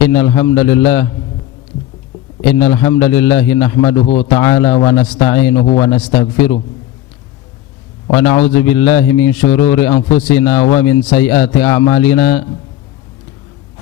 Innal hamdalillah nahmaduhu ta'ala wa nasta'inuhu wa nastaghfiruh wa na'udzu billahi min shururi anfusina wa min sayyiati a'malina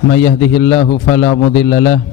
may yahdihillahu fala mudilla lahu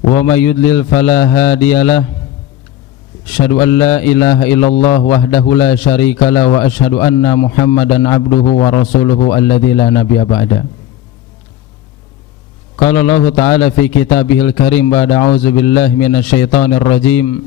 wa may yudlil fala hadiyalah. Asyhadu an la ilaha illallah wahdahu la syarika lahu wa asyhadu anna Muhammadan abduhu wa rasuluhu alladzi la nabiyya ba'da. Qala Allah Ta'ala fi kitabihil karim ba'da a'udzu billahi minasyaitonir rajim.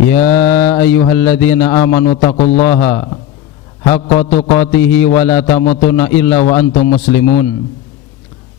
Ya ayyuhalladzina amanu taqullaha haqqa tuqatih wa la tamutunna illa wa antum muslimun.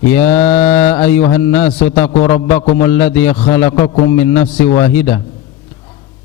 Ya ayyuhan nasu taqu rabbakumul ladzi khalaqakum min nafsin wahidah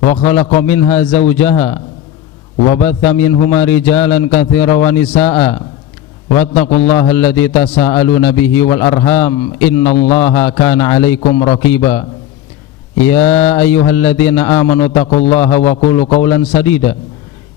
wa khalaqa minha zawjaha wa batha minhuma rijalan katsiran wa nisaa'a wattaqullaha alladzi tasaaluna bihi wal arham innallaha kana 'alaikum raqiba. Ya ayyuhalladzina amanu taqullaha wa qulu qawlan sadida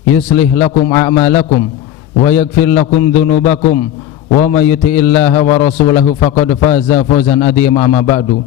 yuslih lakum a'malakum wa yaghfir lakum dhunubakum wa may yuti'illaha wa rasulahu faqad faza fawzan 'azima. Amma ba'du,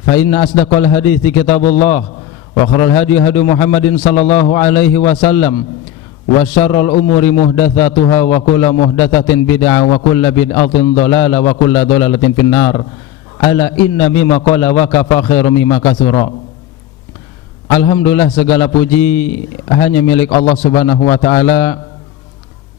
fa inna asdaqal hadithi kitabullah wa khairal hadi hadi Muhammadin sallallahu alaihi wasallam wa syarrul umuri muhdatsatuha wa kullu muhdatsatin bid'ah wa kullu bid'atin dhalalah wa kullu dhalalatin finnar. Ala inna mimma qala wa kafa khairum mimma kasura. Alhamdulillah, segala puji hanya milik Allah Subhanahu wa taala.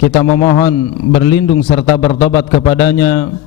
Kita memohon berlindung serta bertobat kepadanya,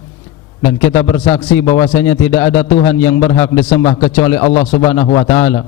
dan kita bersaksi bahwasanya tidak ada Tuhan yang berhak disembah kecuali Allah Subhanahu wa taala.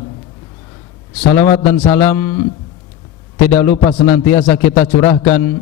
Salawat dan salam tidak lupa senantiasa kita curahkan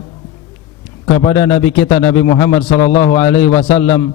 kepada Nabi kita Nabi Muhammad sallallahu alaihi wasallam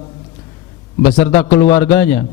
beserta keluarganya,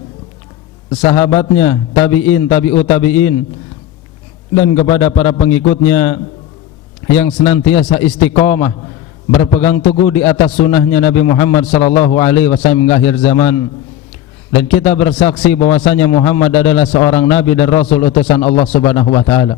sahabatnya, tabi'in, tabi'ut tabi'in, dan kepada para pengikutnya yang senantiasa istiqamah berpegang teguh di atas sunnahnya Nabi Muhammad sallallahu alaihi wasallam hingga akhir zaman. Dan kita bersaksi bahwasanya Muhammad adalah seorang nabi dan rasul utusan Allah Subhanahu wa taala.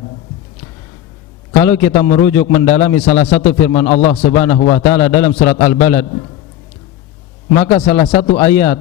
Kalau kita merujuk mendalami salah satu firman Allah Subhanahu wa taala dalam surat Al-Balad, maka salah satu ayat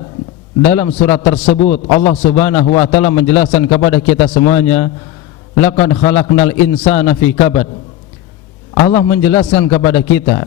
dalam surat tersebut Allah Subhanahu wa taala menjelaskan kepada kita semuanya, laqad khalaqnal insana fi kabad. Allah menjelaskan kepada kita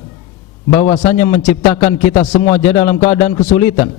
bahwasanya menciptakan kita semua dalam keadaan kesulitan,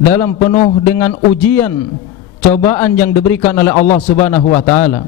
dalam penuh dengan ujian, cobaan yang diberikan oleh Allah Subhanahu wa taala.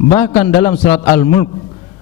Bahkan dalam surat Al-Mulk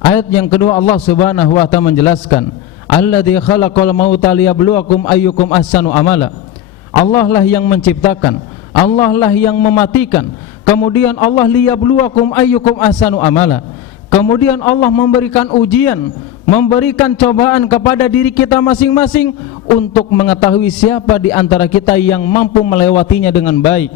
ayat yang kedua Allah Subhanahu wa taala menjelaskan, alladzi khalaqal mauta liyabluwakum ayyukum ahsanu amala. Allah lah yang menciptakan, Allah lah yang mematikan, kemudian Allah liyabluwakum ayyukum ahsanu amala. Kemudian Allah memberikan ujian, memberikan cobaan kepada diri kita masing-masing untuk mengetahui siapa di antara kita yang mampu melewatinya dengan baik,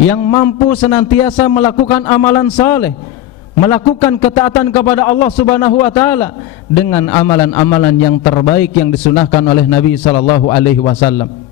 yang mampu senantiasa melakukan amalan saleh, melakukan ketaatan kepada Allah Subhanahu wa taala dengan amalan-amalan yang terbaik yang disunahkan oleh Nabi sallallahu alaihi wasallam.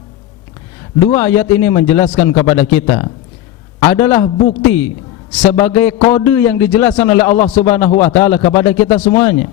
Dua ayat ini menjelaskan kepada kita adalah bukti sebagai kode yang dijelaskan oleh Allah Subhanahu wa taala kepada kita semuanya,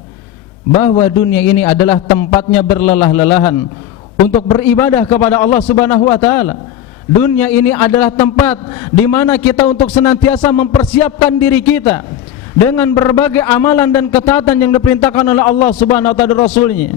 bahwa dunia ini adalah tempatnya berlelah-lelahan untuk beribadah kepada Allah Subhanahu wa taala. Dunia ini adalah tempat di mana kita untuk senantiasa mempersiapkan diri kita dengan berbagai amalan dan ketaatan yang diperintahkan oleh Allah Subhanahu wa taala dan Rasulnya.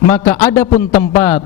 Maka adapun tempat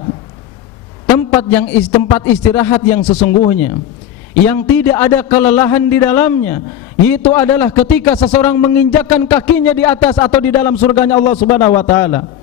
istirahat yang sesungguhnya, yang tidak ada kelelahan di dalamnya, itu adalah ketika seseorang menginjakkan kakinya di atas atau di dalam surganya Allah Subhanahu wa taala.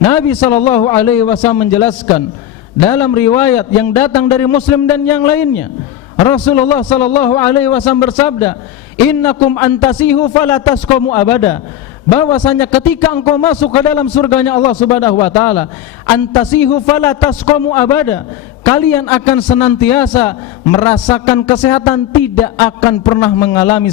Nabi sallallahu alaihi wasallam menjelaskan dalam riwayat yang datang dari Muslim dan yang lainnya, Rasulullah sallallahu alaihi wasallam bersabda, innakum antasihu fala tasqamu abada. Bahwasanya ketika engkau masuk ke dalam surganya Allah Subhanahu wa taala, antasihu fala tasqamu abada, kalian akan senantiasa merasakan kesehatan, tidak akan pernah mengalami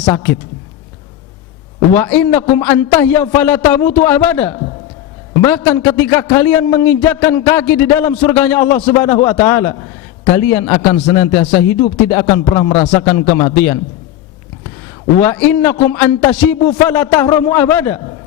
sakit. Wa innakum antahya fala tamutu abada. Bahkan ketika kalian menginjakkan kaki di dalam surganya Allah Subhanahu wa taala, kalian akan senantiasa hidup, tidak akan pernah merasakan kematian. Wa innakum antashibu fala tahramu abada.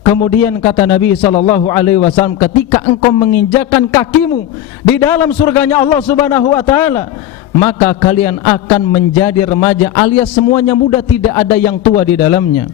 Kemudian kata Nabi SAW, ketika engkau menginjakkan kakimu di dalam surganya Allah Subhanahu wa taala, maka kalian akan menjadi remaja alias semuanya muda, tidak ada yang tua di dalamnya.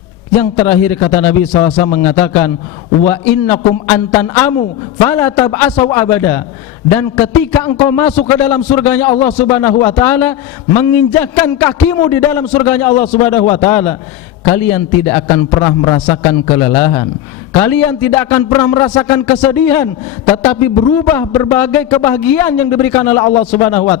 Yang terakhir kata Nabi SAW mengatakan, wa innakum antan amu fala tab'asau abada. Dan ketika engkau masuk ke dalam surganya Allah Subhanahu wa taala, menginjakkan kakimu di dalam surganya Allah Subhanahu wa taala, kalian tidak akan pernah merasakan kelelahan, kalian tidak akan pernah merasakan kesedihan, tetapi berubah berbagai kebahagiaan yang diberikan oleh Allah Subhanahu wa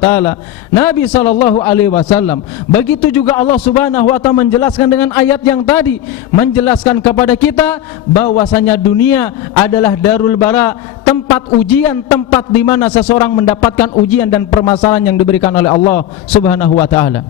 taala. Nabi sallallahu alaihi wasallam, begitu juga Allah Subhanahu wa taala menjelaskan dengan ayat yang tadi, menjelaskan kepada kita bahwasanya dunia adalah darul bala, tempat ujian, tempat di mana seseorang mendapatkan ujian dan permasalahan yang diberikan oleh Allah Subhanahu wa taala.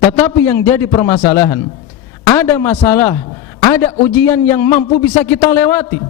Tetapi yang jadi permasalahan, ada masalah, ada ujian yang mampu bisa kita lewati.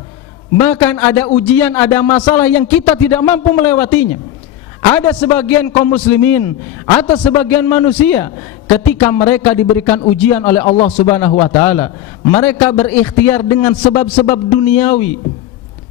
Bahkan ada ujian, ada masalah yang kita tidak mampu melewatinya. Ada sebagian kaum muslimin atau sebagian manusia, ketika mereka diberikan ujian oleh Allah Subhanahu wa taala, mereka berikhtiar dengan sebab-sebab duniawi.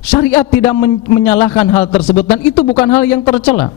Syariat tidak menyalahkan hal tersebut dan itu bukan hal yang tercela.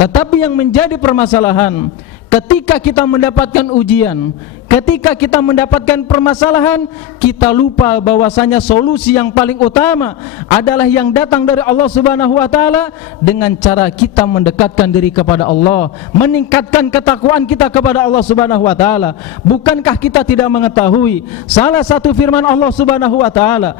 Tetapi yang menjadi permasalahan, ketika kita mendapatkan ujian, ketika kita mendapatkan permasalahan, kita lupa bahwasanya solusi yang paling utama adalah yang datang dari Allah Subhanahu wa taala, dengan cara kita mendekatkan diri kepada Allah, meningkatkan ketakwaan kita kepada Allah Subhanahu wa taala. Bukankah kita tidak mengetahui salah satu firman Allah Subhanahu wa taala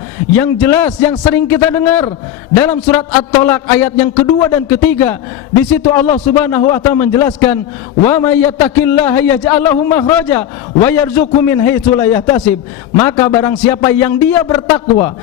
yang jelas, yang sering kita dengar dalam surat At-Talaq ayat yang kedua dan ketiga? Di situ Allah Subhanahu wa taala menjelaskan, wa may yattaqillaha yaj'al lahu makhraja wa yarzuqhu min haitsu la yahtasib. Maka barang siapa yang dia bertakwa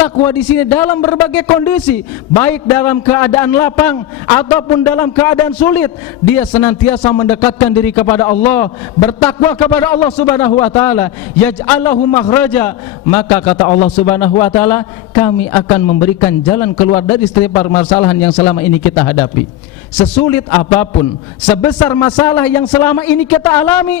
di sini dalam berbagai kondisi, baik dalam keadaan lapang ataupun dalam keadaan sulit, dia senantiasa mendekatkan diri kepada Allah, bertakwa kepada Allah Subhanahu wa taala, yaj'al lahu makhraja, maka kata Allah Subhanahu wa taala, kami akan memberikan jalan keluar dari setiap permasalahan yang selama ini kita hadapi. Sesulit apapun, sebesar masalah yang selama ini kita alami,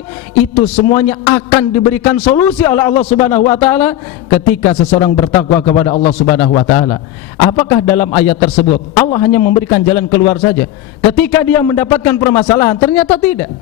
itu semuanya akan diberikan solusi oleh Allah Subhanahu wa taala ketika seseorang bertakwa kepada Allah Subhanahu wa taala. Apakah dalam ayat tersebut Allah hanya memberikan jalan keluar saja ketika dia mendapatkan permasalahan? Ternyata tidak.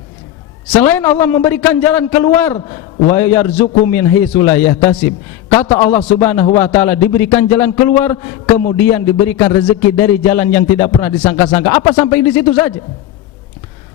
Selain Allah memberikan jalan keluar, wa yarzuqhu min haitsu la yahtasib, kata Allah Subhanahu wa taala, diberikan jalan keluar, kemudian diberikan rezeki dari jalan yang tidak pernah disangka-sangka. Apa sampai di situ saja?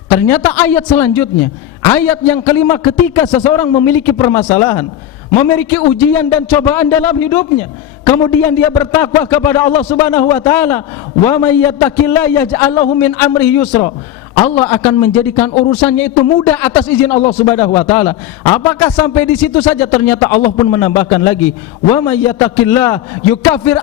Ternyata ayat selanjutnya, ayat yang kelima, ketika seseorang memiliki permasalahan, memiliki ujian dan cobaan dalam hidupnya, kemudian dia bertakwa kepada Allah Subhanahu wa taala, wa may yattaqillaha yaj'al lahu min amrihi yusra, Allah akan menjadikan urusannya itu mudah atas izin Allah Subhanahu wa taala. Apakah sampai di situ saja? Ternyata Allah pun menambahkan lagi, wa may yattaqillah yukaffir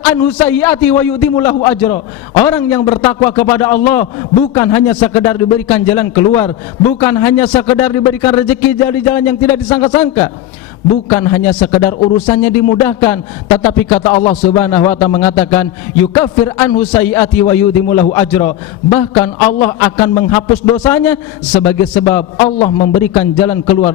anhu sayyi'ati wa yudimu lahu ajra. Orang yang bertakwa kepada Allah bukan hanya sekedar diberikan jalan keluar, bukan hanya sekedar diberikan rezeki dari jalan yang tidak disangka-sangka, bukan hanya sekedar urusannya dimudahkan, tetapi kata Allah Subhanahu wa taala mengatakan, yukaffir anhu sayyi'ati wa yudimu lahu ajra, bahkan Allah akan menghapus dosanya sebagai sebab Allah memberikan jalan keluar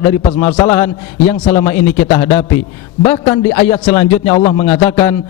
dari permasalahan yang selama ini kita hadapi. Bahkan di ayat selanjutnya Allah mengatakan,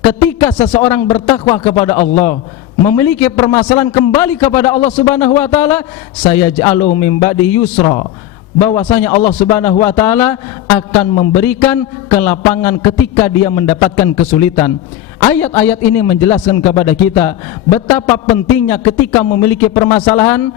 ketika seseorang bertakwa kepada Allah, memiliki permasalahan, kembali kepada Allah Subhanahu wa taala, sayaj'alu min ba'di yusra, bahwasanya Allah Subhanahu wa taala akan memberikan kelapangan ketika dia mendapatkan kesulitan. Ayat-ayat ini menjelaskan kepada kita betapa pentingnya ketika memiliki permasalahan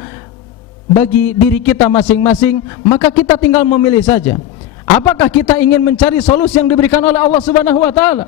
bagi diri kita masing-masing, maka kita tinggal memilih saja. Apakah kita ingin mencari solusi yang diberikan oleh Allah Subhanahu wa taala,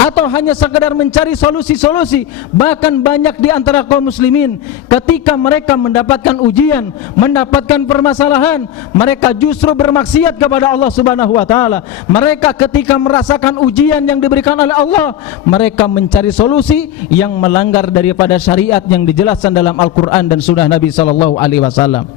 atau hanya sekedar mencari solusi-solusi? Bahkan banyak di antara kaum muslimin, ketika mereka mendapatkan ujian, mendapatkan permasalahan, mereka justru bermaksiat kepada Allah Subhanahu wa taala. Mereka ketika merasakan ujian yang diberikan oleh Allah, mereka mencari solusi yang melanggar daripada syariat yang dijelaskan dalam Al-Quran dan Sunnah Nabi sallallahu alaihi wasallam.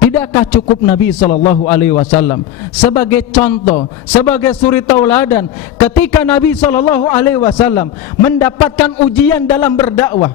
Tidakkah cukup Nabi sallallahu alaihi wasallam sebagai contoh, sebagai suri tauladan, ketika Nabi sallallahu alaihi wasallam mendapatkan ujian dalam berdakwah?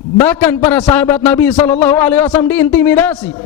Bahkan para sahabat Nabi sallallahu alaihi wasallam diintimidasi,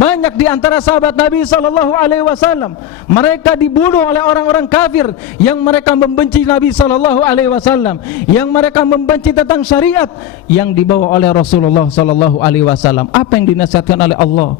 Banyak di antara sahabat Nabi sallallahu alaihi wasallam mereka dibunuh oleh orang-orang kafir yang mereka membenci Nabi sallallahu alaihi wasallam, yang mereka membenci tentang syariat yang dibawa oleh Rasulullah sallallahu alaihi wasallam. Apa yang dinasihatkan oleh Allah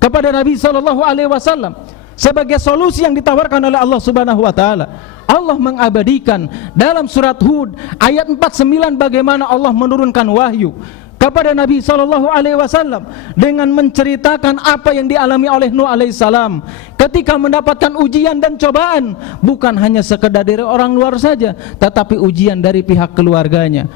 kepada Nabi sallallahu alaihi wasallam sebagai solusi yang ditawarkan oleh Allah Subhanahu wa taala? Allah mengabadikan dalam surat Hud ayat 49 bagaimana Allah menurunkan wahyu kepada Nabi sallallahu alaihi wasallam dengan menceritakan apa yang dialami oleh Nuh alaihissalam ketika mendapatkan ujian dan cobaan, bukan hanya sekedar dari orang luar saja, tetapi ujian dari pihak keluarganya.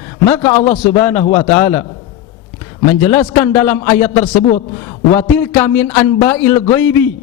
Maka Allah Subhanahu wa taala menjelaskan dalam ayat tersebut, wa tilka min anba'il ghaibi,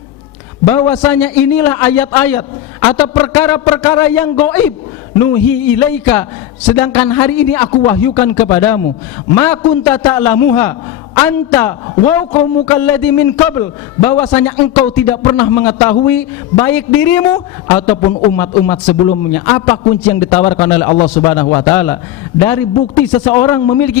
bahwasanya inilah ayat-ayat atau perkara-perkara yang gaib, nuhi ilaika, sedangkan hari ini aku wahyukan kepadamu, ma kunta ta'lamuha anta wa qaumuka alladzi min qabl, bahwasanya engkau tidak pernah mengetahui baik dirimu ataupun umat-umat sebelumnya. Apa kunci yang ditawarkan oleh Allah Subhanahu wa taala dari bukti seseorang memiliki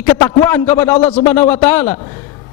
ketakwaan kepada Allah Subhanahu wa taala?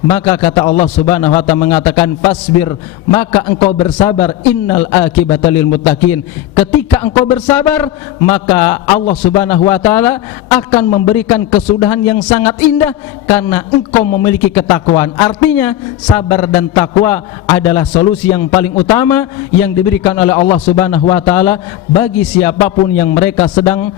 Maka kata Allah Subhanahu wa ta'ala mengatakan fasbir, maka engkau bersabar, innal akibata lil muttaqin. Ketika engkau bersabar, maka Allah Subhanahu wa ta'ala akan memberikan kesudahan yang sangat indah karena engkau memiliki ketakwaan. Artinya sabar dan takwa adalah solusi yang paling utama yang diberikan oleh Allah Subhanahu wa ta'ala bagi siapapun yang mereka sedang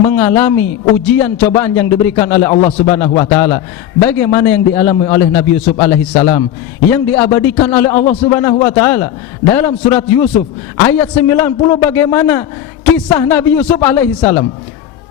mengalami ujian cobaan yang diberikan oleh Allah Subhanahu wa taala. Bagaimana yang dialami oleh Nabi Yusuf alaihissalam yang diabadikan oleh Allah Subhanahu wa taala dalam surat Yusuf ayat 90, bagaimana kisah Nabi Yusuf alaihissalam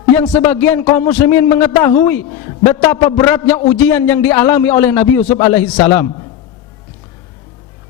yang sebagian kaum muslimin mengetahui betapa beratnya ujian yang dialami oleh Nabi Yusuf alaihissalam.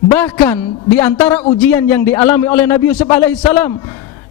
Bahkan di antara ujian yang dialami oleh Nabi Yusuf alaihissalam,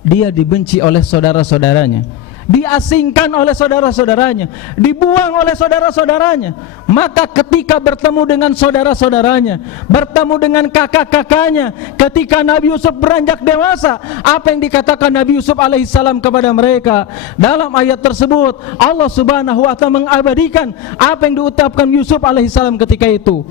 dia dibenci oleh saudara-saudaranya, diasingkan oleh saudara-saudaranya, dibuang oleh saudara-saudaranya. Maka ketika bertemu dengan saudara-saudaranya, bertemu dengan kakak-kakaknya, ketika Nabi Yusuf beranjak dewasa, apa yang dikatakan Nabi Yusuf alaihissalam kepada mereka? Dalam ayat tersebut Allah Subhanahu wa ta'ala mengabadikan apa yang diucapkan Yusuf alaihissalam ketika itu,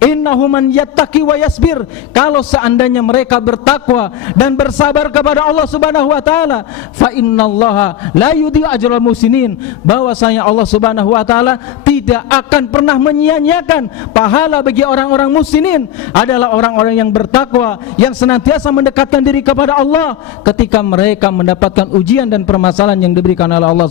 innahu man yattaqi wa yasbir, kalau seandainya mereka bertakwa dan bersabar kepada Allah Subhanahu wa ta'ala, fa innallaha la ajrul musinin, bahwasanya Allah Subhanahu wa taala tidak akan pernah menyia-nyiakan pahala bagi orang-orang muslimin, adalah orang-orang yang bertakwa yang senantiasa mendekatkan diri kepada Allah ketika mereka mendapatkan ujian dan permasalahan yang diberikan oleh Allah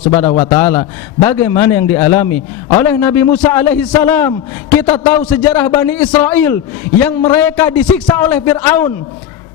Subhanahu wa taala. Bagaimana yang dialami oleh Nabi Musa alaihissalam? Kita tahu sejarah Bani Israel yang mereka disiksa oleh Fir'aun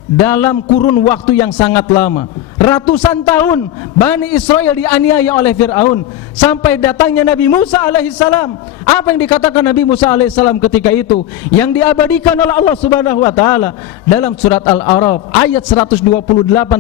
dalam kurun waktu yang sangat lama. Ratusan tahun Bani Israel dianiaya oleh Fir'aun sampai datangnya Nabi Musa alaihissalam. Apa yang dikatakan Nabi Musa alaihissalam ketika itu yang diabadikan oleh Allah Subhanahu wa taala dalam surat Al-A'raf ayat 128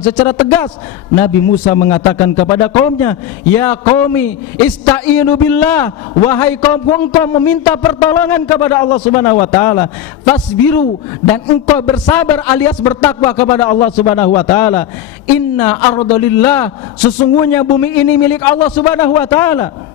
secara tegas. Nabi Musa mengatakan kepada kaumnya, ya qaumi ista'inu billah, wahai kaumku, engkau meminta pertolongan kepada Allah Subhanahu wa taala, fasbiru, dan engkau bersabar alias bertakwa kepada Allah Subhanahu wa taala. Inna ardalillah, sesungguhnya bumi ini milik Allah Subhanahu wa taala.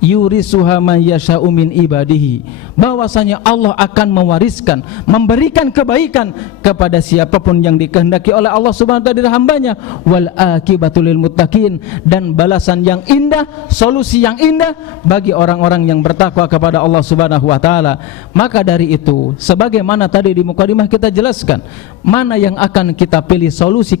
Yurisuha man yasha'u min ibadihi, bahwasanya Allah akan mewariskan, memberikan kebaikan kepada siapapun yang dikehendaki oleh Allah Subhanahu wa taala dari hambanya. Wal akibatu lil muttaqin, dan balasan yang indah, solusi yang indah bagi orang-orang yang bertakwa kepada Allah Subhanahu wa taala. Maka dari itu, sebagaimana tadi di mukadimah kita jelaskan, mana yang akan kita pilih solusi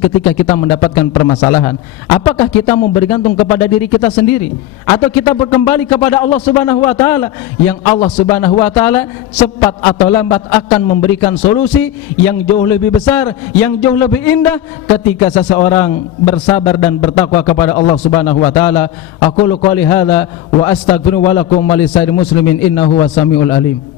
ketika kita mendapatkan permasalahan? Apakah kita mau bergantung kepada diri kita sendiri, atau kita berkembali kepada Allah Subhanahu wa taala, yang Allah Subhanahu wa taala cepat atau lambat akan memberikan solusi yang jauh lebih besar, yang jauh lebih indah ketika seseorang bersabar dan bertakwa kepada Allah Subhanahu wa taala. Aqulu qouli hadza wa astaghfiru wa lakum wa lisairil muslimin innahu was-sami'ul alim.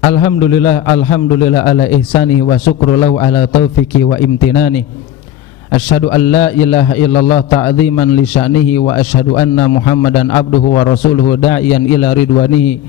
Alhamdulillah, alhamdulillah ala ihsani wa syukru lahu ala taufiqi wa imtinani. Asyhadu an la ilaha illallah ta'ziman li sya'nihi wa asyhadu anna Muhammadan abduhu wa rasuluhu da'iyan ila ridwanihi.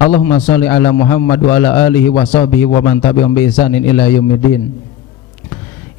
Allahumma shalli ala Muhammad wa ala alihi wa sahbihi wa man tabi'ahum bi ihsanin ila yaumiddin.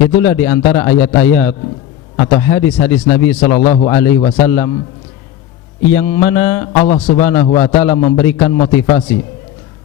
Itulah di antara ayat-ayat atau hadis-hadis Nabi sallallahu alaihi wasallam yang mana Allah Subhanahu wa taala memberikan motivasi,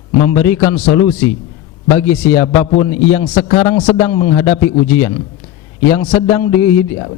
memberikan solusi bagi siapapun yang sekarang sedang menghadapi ujian, yang sedang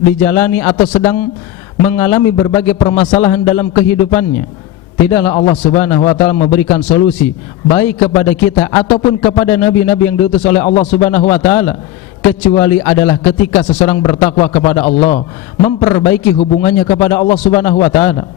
dijalani atau sedang mengalami berbagai permasalahan dalam kehidupannya. Tidaklah Allah Subhanahu wa taala memberikan solusi baik kepada kita ataupun kepada nabi-nabi yang diutus oleh Allah Subhanahu wa taala, kecuali adalah ketika seseorang bertakwa kepada Allah, memperbaiki hubungannya kepada Allah Subhanahu wa taala.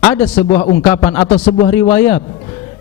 Ada sebuah ungkapan atau sebuah riwayat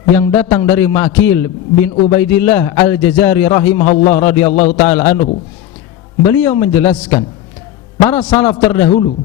yang datang dari Ma'qil bin Ubaidillah Al-Jazari rahimahullah radhiyallahu taala anhu. Beliau menjelaskan, para salaf terdahulu,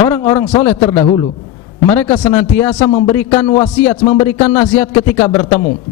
orang-orang soleh terdahulu, mereka senantiasa memberikan wasiat, memberikan nasihat ketika bertemu.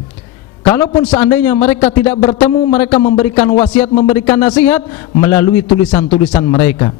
Kalaupun seandainya mereka tidak bertemu, mereka memberikan wasiat, memberikan nasihat melalui tulisan-tulisan mereka.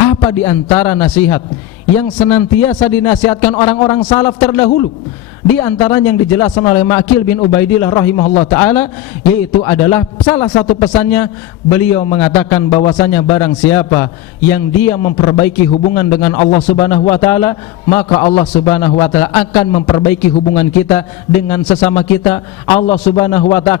Apa di antara nasihat yang senantiasa dinasihatkan orang-orang salaf terdahulu? Di antara yang dijelaskan oleh Ma'qil bin Ubaidillah rahimahullah ta'ala, yaitu adalah salah satu pesannya, beliau mengatakan bahwasanya barang siapa yang dia memperbaiki hubungan dengan Allah Subhanahu wa ta'ala, maka Allah Subhanahu wa ta'ala akan memperbaiki hubungan kita dengan sesama kita. Allah Subhanahu wa ta'ala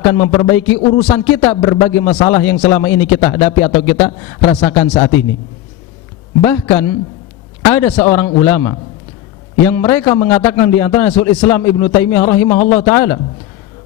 akan memperbaiki urusan kita, berbagai masalah yang selama ini kita hadapi atau kita rasakan saat ini. Bahkan ada seorang ulama yang mereka mengatakan, di antaranya Syaikhul Islam Ibnu Taimiyah rahimahullah taala.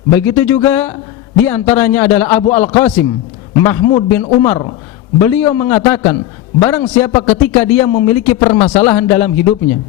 Begitu juga di antaranya adalah Abu Al-Qasim Mahmud bin Umar. Beliau mengatakan, barang siapa ketika dia memiliki permasalahan dalam hidupnya,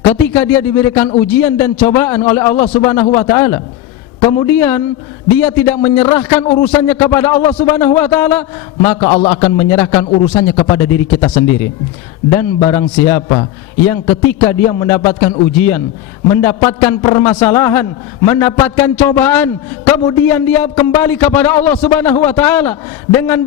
ketika dia diberikan ujian dan cobaan oleh Allah Subhanahu wa taala, kemudian dia tidak menyerahkan urusannya kepada Allah Subhanahu wa taala, maka Allah akan menyerahkan urusannya kepada diri kita sendiri. Dan barang siapa yang ketika dia mendapatkan ujian, mendapatkan permasalahan, mendapatkan cobaan, kemudian dia kembali kepada Allah Subhanahu wa taala dengan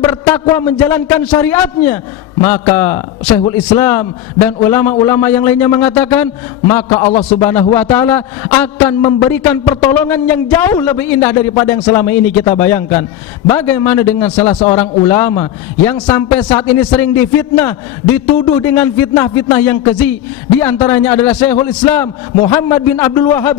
bertakwa menjalankan syariatnya, maka Syekhul Islam dan ulama-ulama yang lainnya mengatakan, maka Allah Subhanahu wa taala akan memberikan pertolongan yang jauh lebih indah daripada yang selama ini kita bayangkan. Bagaimana dengan salah seorang ulama yang sampai saat ini sering difitnah, dituduh dengan fitnah-fitnah yang keji. Di antaranya adalah Syekhul Islam Muhammad bin Abdul Wahhab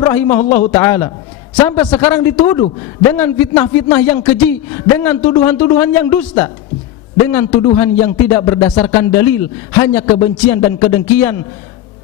rahimahullahu taala. Sampai sekarang dituduh dengan fitnah-fitnah yang keji, dengan tuduhan-tuduhan yang dusta, dengan tuduhan yang tidak berdasarkan dalil, hanya kebencian dan kedengkian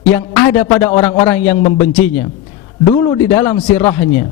yang ada pada orang-orang yang membencinya. Dulu di dalam sirahnya,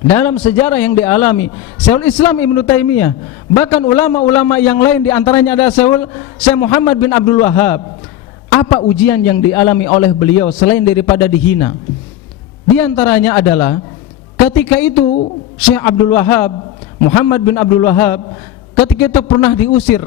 dalam sejarah yang dialami Syekhul Islam Ibnu Taimiyah, bahkan ulama-ulama yang lain, di antaranya ada Syekh Muhammad bin Abdul Wahhab, apa ujian yang dialami oleh beliau selain daripada dihina? Di antaranya adalah ketika itu Syekh Abdul Wahhab, Muhammad bin Abdul Wahhab, ketika itu pernah diusir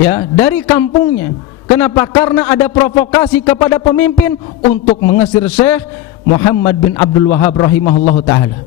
ya dari kampungnya. Kenapa? Karena ada provokasi kepada pemimpin untuk mengusir Syekh Muhammad bin Abdul Wahhab rahimahullahu taala.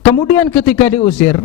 Kemudian ketika diusir,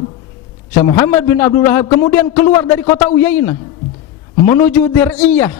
Syekh Muhammad bin Abdul Wahhab kemudian keluar dari kota Uyainah menuju Dir'iyah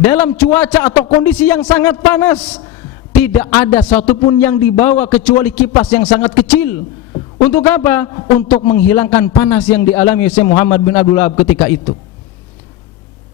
dalam cuaca atau kondisi yang sangat panas. Tidak ada satupun yang dibawa kecuali kipas yang sangat kecil. Untuk apa? Untuk menghilangkan panas yang dialami Syekh Muhammad bin Abdul Wahhab ketika itu.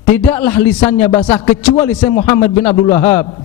Tidaklah lisannya basah kecuali Syekh Muhammad bin Abdul Wahhab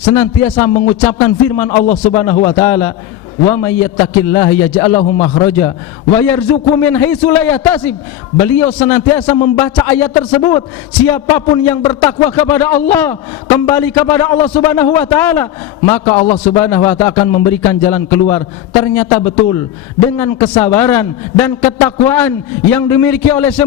senantiasa mengucapkan firman Allah Subhanahu wa taala, wa may yattaqillaha yaj'al lahu makhraja wa yarzuqhu min haitsu la yahtasib. Beliau senantiasa membaca ayat tersebut, siapapun yang bertakwa kepada Allah, kembali kepada Allah Subhanahu wa taala, maka Allah Subhanahu wa taala akan memberikan jalan keluar. Ternyata betul, dengan kesabaran dan ketakwaan yang dimiliki oleh Syekh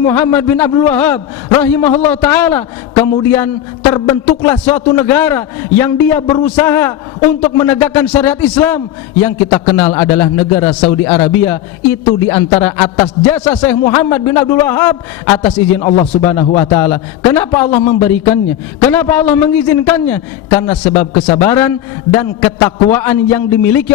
Muhammad bin Abdul Wahhab rahimahullah taala, kemudian terbentuklah suatu negara yang dia berusaha untuk menegakkan syariat Islam. Yang kita kenal adalah negara Saudi Arabia. Itu diantara atas jasa Syekh Muhammad bin Abdul Wahhab, atas izin Allah Subhanahu wa taala. Kenapa Allah memberikannya? Kenapa Allah mengizinkannya? Karena sebab kesabaran dan ketakwaan yang dimiliki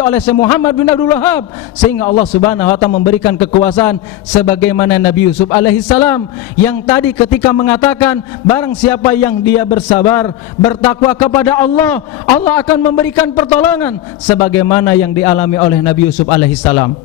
oleh Syekh Muhammad bin Abdul Wahhab, sehingga Allah Subhanahu wa taala memberikan kekuasaan sebagaimana Nabi Yusuf alaihissalam yang tadi ketika mengatakan, barang siapa yang dia bersabar, bertakwa kepada Allah, Allah akan memberikan pertolongan sebagaimana yang dialami oleh Nabi Yusuf alaihissalam.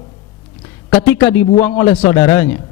Ketika dibuang oleh saudaranya,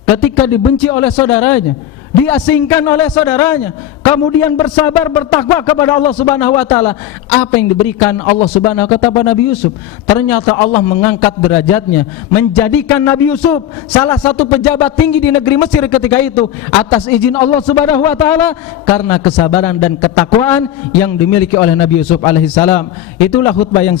ketika dibenci oleh saudaranya, diasingkan oleh saudaranya, kemudian bersabar bertakwa kepada Allah Subhanahu wa taala. Apa yang diberikan Allah Subhanahu wa taala kepada Nabi Yusuf? Ternyata Allah mengangkat derajatnya, menjadikan Nabi Yusuf salah satu pejabat tinggi di negeri Mesir ketika itu atas izin Allah Subhanahu wa taala karena kesabaran dan ketakwaan yang dimiliki oleh Nabi Yusuf alaihissalam. Itulah khutbah yang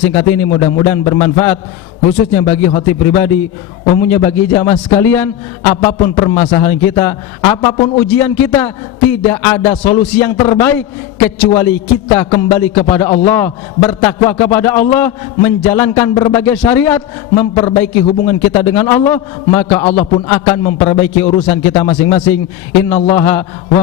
singkat ini, mudah-mudahan bermanfaat khususnya bagi khotib pribadi, umumnya bagi jamaah sekalian. Apapun permasalahan kita, apapun ujian kita, tidak ada solusi yang terbaik kecuali kita kembali kepada Allah, bertakwa kepada Allah, menjalankan berbagai syariat, memperbaiki hubungan kita dengan Allah, maka Allah pun akan memperbaiki urusan kita masing-masing. Innallaha wa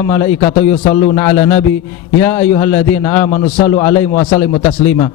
malaikatahu yusholluna ala nabi ya ayyuhalladzina amanu shallu alaihi wa sallimu taslima.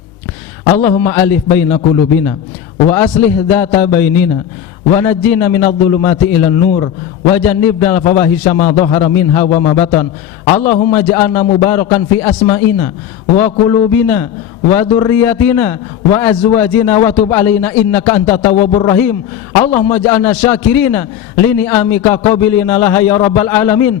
Allahumma alif baina qulubina wa aslih dzata bainina wa najjina minadh-dhulumati ilan nur wa jannibna al-fawahisha ma dhahara minha wa ma batan. Allahumma ja'alna mubarakan fi asma'ina wa qulubina wa dzurriyyatina wa azwajina wa tub alaina innaka antat tawwabur rahim. Allahumma ja'alna syakirina li ni'amika qabilina laha ya rabbal alamin.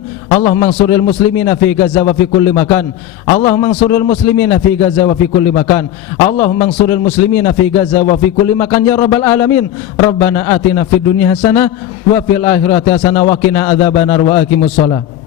Allahumma ansuril muslimina fi Gaza wa fi kulli makan. Allahumma ansuril muslimina fi Gaza wa fi kulli makan. Allahumma ansuril muslimina fi Gaza wa fi kulli makan ya rabbal alamin. Rabbana atina fid dunya hasanah wa fil akhirati hasanah wa qina adzabannar wa aqimus shalah.